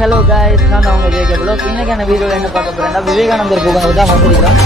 Hello guys, நான் தான் உங்கள் ஜேகே ப்ளோ. இன்னைக்கான வீடியோவில் என்ன பார்க்க போகிறேன்னா விவேகானந்தர் பூங்காவுக்கு தான் வந்திருக்கோம்.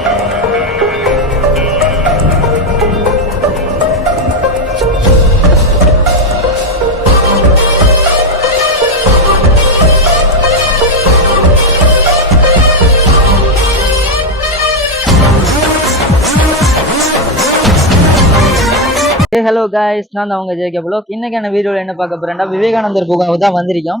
ஹலோ காய்ஸ், நான் தான் உங்க ஜேகே ப்ளோ. இன்னைக்கான வீடியோவில் என்ன பார்க்க போறேன்னா விவேகானந்தர் பூங்காவுக்கு தான் வந்திருக்கோம்.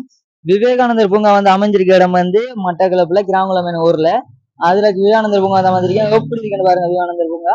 விவேகானந்தர் பூங்கா வந்து அமைஞ்சிருக்க இடம் வந்து மட்டக்களப்புல கிராங்குளம் என ஊர்ல. அதுல விவேகானந்தர் பூங்கா தான் வந்திருக்கேன். எப்படி இருக்குன்னு பாருங்க விவேகானந்தர் பூங்கா.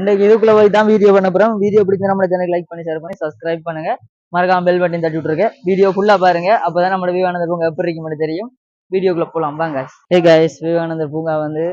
இன்றைக்கு இதுக்குள்ள போய் தான் வீடியோ பண்ண போறோம். வீடியோ பிடிச்சா நம்ம சேனலுக்கு லைக் பண்ணி ஷேர் பண்ணி சப்ஸ்கிரைப் பண்ணுங்க. மறக்காம பெல் பட்டன் தட்டி விட்டுருங்க. வீடியோ ஃபுல்லா பாருங்க, அப்பதான் நம்ம விவேகானந்தர் பூங்கா எப்படி இருக்குன்னு தெரியும். வீடியோக்குள்ள போலாம் வாங்க. காய்ஸ், விவேகானந்தர் பூங்கா வந்து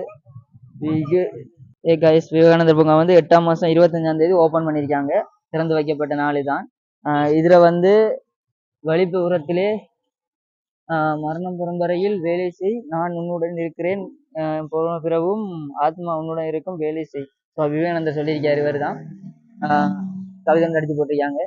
விவேகானந்தர் பூங்கா வந்து 8ஆம் மாசம் 25ஆம் தேதி ஓபன் பண்ணியிருக்காங்க. திறந்து வைக்கப்பட்ட நாள் தான். இதுல வந்து வழிபுறத்திலே மரணம் பரம்பரையில் வேலை செய், நான் உன்னுடன் இருக்கிறேன், பிறவும் ஆத்மா உன்னுடன் இருக்கும், வேலை செய். விவேகானந்தர் சொல்லியிருக்காரு. இவர் தான் கவிதம் நடிச்சு போட்டிருக்காங்க.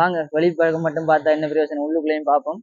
வாங்க வழிபழக்கம் மட்டும் பார்த்தா என்ன பிரயோசனம், உள்ளுக்குள்ளேயும் பார்ப்போம்.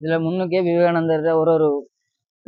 இதுல முன்னுக்கே விவேகானந்தர் ஒரு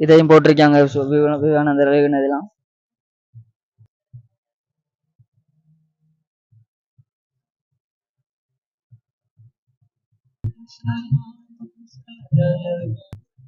இதையும் போட்டிருக்காங்க. விவேகானந்தர் இதெல்லாம்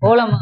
போலாமா?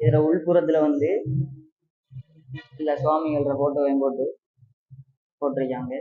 இதுல உள்புறத்துல வந்து இல்ல சுவாமிகள போட்டோவையும் போட்டிருக்காங்க.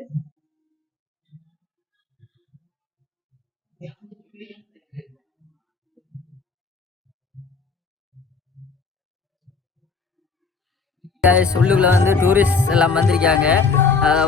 உள்ளுக்குள்ள வந்து டூரிஸ்ட் எல்லாம் வந்திருக்காங்க.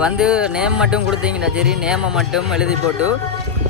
வந்து நேம் மட்டும் கொடுத்தீங்கன்னா சரி, நேமை மட்டும் எழுதி போட்டு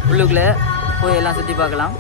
உள்ளுக்குள்ள போய் எல்லாம் சுற்றி பார்க்கலாம்.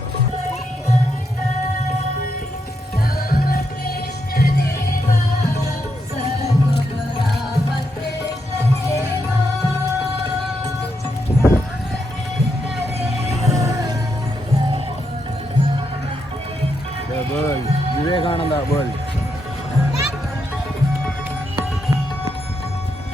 விவேகானந்தா வேர்ல்ட்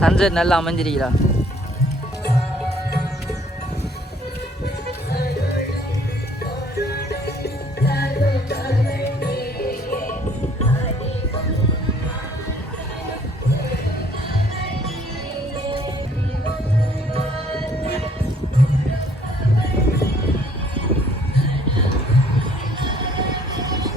சன்செட் நல்லா அமைஞ்சிருக்கிறா.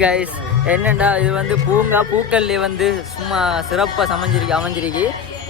கைஸ், என்னண்டா இது வந்து பூக்கள்லேயே வந்து சும்மா சிறப்பாக அமைஞ்சிருக்கு.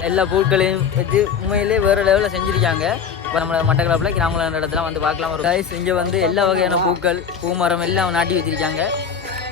எல்லா பூக்களையும் வச்சு உண்மையிலே வேறு லெவலில் செஞ்சுருக்காங்க. இப்போ நம்ம மட்டக்களப்பில் கிராமங்கள் இடத்துல வந்து பார்க்கலாம். ஒரு கைஸ், இங்கே வந்து எல்லா வகையான பூக்கள், பூமரம் எல்லாம் நாட்டி வச்சிருக்காங்க.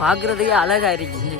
பார்க்குறதுக்கே அழகாக இருக்கு.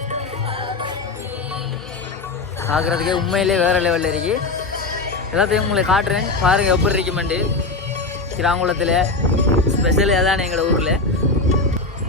பார்க்குறதுக்கே உண்மையிலே வேறு லெவலில் இருக்குது. எல்லாத்தையும் உங்களுக்கு காட்டுறேன் பாருங்கள் எப்படி இருக்குமெண்டு. கிராங்குளத்தில் ஸ்பெஷல் அதான் எங்களோட ஊரில்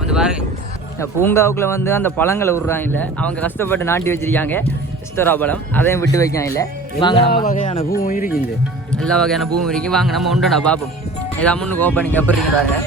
வந்து பாருங்கள். இந்த பூங்காவுக்குள்ள வந்து அந்த பழங்களை விட்றாங்க இல்லை, அவங்க கஷ்டப்பட்டு நாட்டி வச்சிருக்காங்க எஸ்டோரா பழம், அதையும் விட்டு வைக்காங்க இல்லை. வாங்க, வகையான பூவும் இருக்குது, எல்லா வகையான பூவும் இருக்கு. வாங்க நம்ம உண்டடா பார்ப்போம். ஏதாவது முன்னுக்கு ஓப்பன் நீங்கள் எப்படி இருக்கீங்க பாருங்க.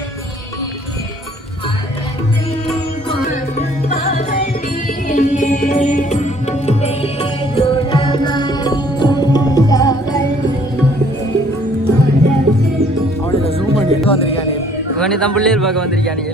இவனே தான் பிள்ளைகள் பார்க்க வந்திருக்கானுங்க,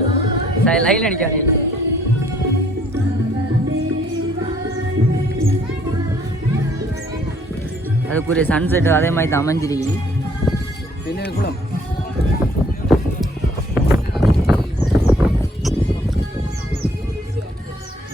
லைன் அடிக்கானுங்க. அதுக்குரிய சன்செட் அதே மாதிரி தான் அமைஞ்சிருக்கு. குளம்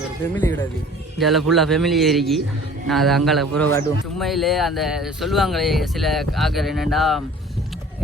ஒரு ஃபேமிலி கிடையாது, இதெல்லாம் ஃபுல்லாக ஃபேமிலி ஏறிக்கி. நான் அதை அங்கே புற காட்டுவோம். சும்மையிலே அந்த சொல்லுவாங்களே சில ஆக்கள் என்னென்னா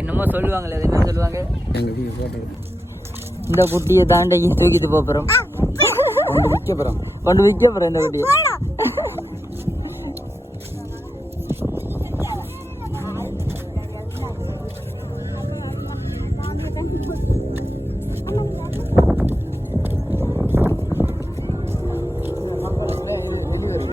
என்னமோ சொல்லுவாங்களே, அது என்ன சொல்லுவாங்க, இந்த குட்டியை தாண்டி தூக்கிட்டு போகிறோம், கொண்டு விற்க போகிறோம் இந்த குட்டியை.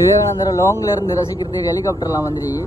விவேகானந்தர லாங்ல இருந்து ரசிக்கிறதுக்கு ஹெலிகாப்டர்லாம் வந்துருக்கு.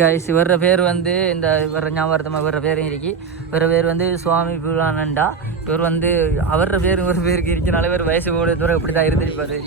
கைஸ், இவர பேர் வந்து இந்த இவர ஞாபகமாக இவர பேரும் இருக்கு. இவர பேர் வந்து சுவாமி விவேகானந்தா. இவர் வந்து அவர பேர் இவர் பேருக்கு இருக்கிறனால இவர் வயசு கூட தூரம் இப்படி தான் இருந்திருப்பாரு.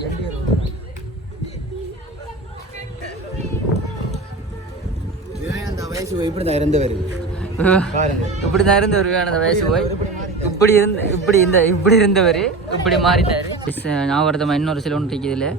விவேகானந்தா வயசு இப்படி தான் இருந்தவர், இப்படி தான் இருந்தவர். விவேகானந்த வயசு போய் இப்படி இருந்தவர் இப்படி மாறிட்டாரு. ஞாபகமாக இன்னொரு சில ஒன்று இருக்குது. இல்லை,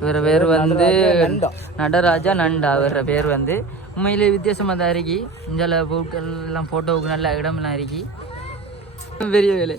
இவர பேர் வந்து நடராஜா நண்டா. இவர பேர் வந்து உண்மையிலே வித்தியாசமாக தான் இருக்கு. இந்தியாவில் பொருட்கள் எல்லாம் ஃபோட்டோவுக்கு நல்ல இடமெல்லாம் இருக்கு. பெரிய வேலை.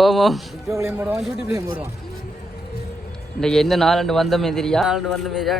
ஓமம் இன்றைக்கி என்ன நாலண்டு வந்தமே தெரியா,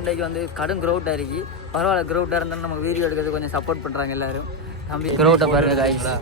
இன்றைக்கி வந்து கடும் க்ரௌட்டாக இருக்கு. பரவாயில்ல, க்ரௌட்டாக இருந்தாலும் நமக்கு வீடியோ எடுக்கிறது கொஞ்சம் சப்போர்ட் பண்ணுறாங்க எல்லோரும். தம்பி க்ரௌட்டை பாருங்க காய்களா,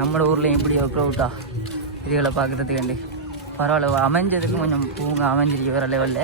நம்ம ஊரில் எப்படி க்ரௌட்டா வீடியோவில் பார்க்குறதுக்காண்டி பரவாயில்ல. அமைஞ்சதுக்கு கொஞ்சம் பூங்க அமைஞ்சிருக்கு வேறு லெவலில்.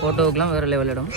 ஃபோட்டோவுக்குலாம் வேறு லெவல் இடம்.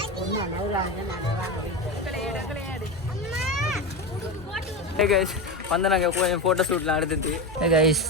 வந்து நாங்கள் ஃபோட்டோ ஷூட்லாம் எடுத்துட்டு கைஸ்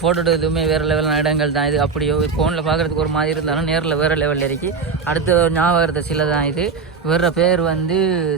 ஃபோட்டோ எதுவுமே வேறு லெவலான இடங்கள் தான் இது. அப்படியோ ஃபோனில் பார்க்குறதுக்கு ஒரு மாதிரி இருந்தாலும் நேரில் வேறு லெவலில் இருக்கு. அடுத்த ஒரு ஞாபகத்தை சில தான் இது. வேற பேர் வந்து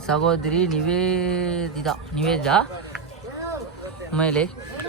சகோதரி நிவேதிதா. உண்மையிலே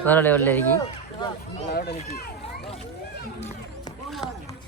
வேறு லெவலில் இருக்கு.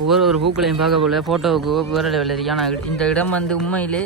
ஒவ்வொரு பூக்களையும் பார்க்க போல ஃபோட்டோவுக்கு வேறு லெவலில் இருக்கு. ஆனால் இந்த இடம் வந்து உண்மையிலே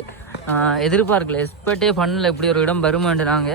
எதிர்பார்க்கல, எக்ஸ்பெக்டே பண்ணல இப்படி ஒரு இடம் வருமான்றாங்க.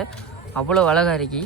அவ்வளோ அழகாக இருக்கு.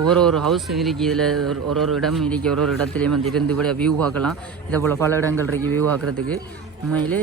ஒவ்வொரு ஹவுஸ் இருக்குது. இதில் ஒரு இடம் இருக்குது. ஒரு இடத்துலையும் வந்து இருந்து கூட வியூ பார்க்கலாம். இதே போல் பல இடங்கள் இருக்குது வியூ பார்க்குறதுக்கு. உண்மையிலே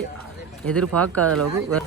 எதிர்பார்க்காத அளவுக்கு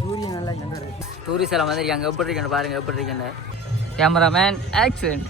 சூரியன் நல்லா டூரிஸ்ட் எல்லாம் வந்துருக்காங்க. எப்படி இருக்கேன் பாருங்க, எப்படி இருக்கேன். Cameraman action.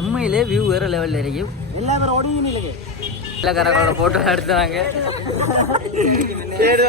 உண்மையிலே வியூ வேற லெவலில் இருக்கு. எல்லா கரங்களோட ஃபோட்டோ எடுத்தாங்க.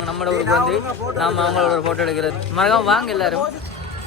நம்மளோட ஊருக்கு வந்து நாம அவங்களோட ஃபோட்டோ எடுக்கிறது மறக்காம வாங்க எல்லாரும்.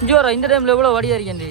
ஜோரா இந்த டைம்ல எவ்வளோ வடியா இருக்கேன்.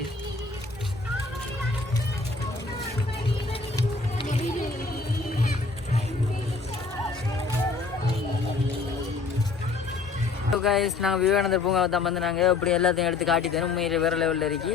நாங்கள் விவேகானந்தர் பூங்கா தான் வந்து நாங்கள் இப்படி எல்லாத்தையும் எடுத்து காட்டி தரோம். உண்மையிலே வேறு லெவலில் இருக்கு.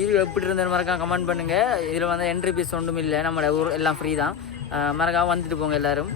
இது எப்படி இருந்தது மறக்காம கமெண்ட் பண்ணுங்கள். இதில் வந்து என்ட்ரி ஃபீஸ் ஒன்றும் இல்லை, நம்மளோட ஊர் எல்லாம் ஃப்ரீ தான். மறக்காம வந்துட்டு போங்க எல்லோரும்.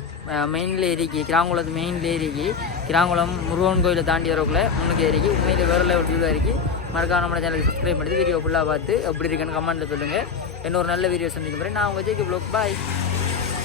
மெயினில் ஏரிக்கு கிராங்குளத்து மெயினில் ஏரிக்கு கிராங்குளம் முருகன் கோயிலை தாண்டி வரக்குள்ள முன்னுக்கு ஏரிக்கு உண்மையிலே வேறு லெவல் வியூவாக இருக்குது. மறக்காம நம்ம சேனலுக்கு சப்ஸ்கிரைப் பண்ணி வீடியோ ஃபுல்லாக பார்த்து எப்படி இருக்குன்னு கமெண்ட்டில் சொல்லுங்கள். இன்னொரு நல்ல வீடியோ சந்திக்க போகிறேன். நான் உங்கள் ஜெய்க்கு ப்ளாக் பாய்.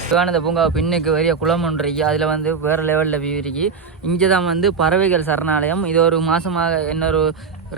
விவேகானந்த பூங்கா பின்னுக்கு வரிய குளம் ஒன்று இருக்குது. அதில் வந்து வேறு லெவலில் வியூ இருக்குது. இங்கே தான் வந்து பறவைகள் சரணாலயம். இது ஒரு மாதமாக இன்னொரு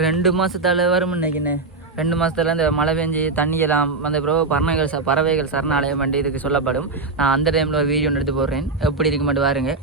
2 மாதத்தால் வரும்னு நினைக்கிறேன். 2 மாதத்துல இந்த மழை பெஞ்சு தண்ணியெல்லாம் வந்த பிறகு பறவைகள் சரணாலயம் வந்து இதுக்கு சொல்லப்படும். நான் அந்த டைமில் ஒரு வீடியோ எடுத்து போடுறேன், எப்படி இருக்கு மட்டும் பாருங்க.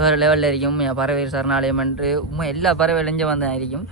வேறு லெவலில் இருக்கும் பறவைகள் சரணாலயம் என்று எல்லா பறவைகள் இங்கே வந்து இருக்கும்.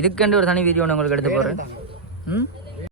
இதுக்கண்டு ஒரு தனி வீடியோ உங்களுக்கு எடுத்து போடுறேன்.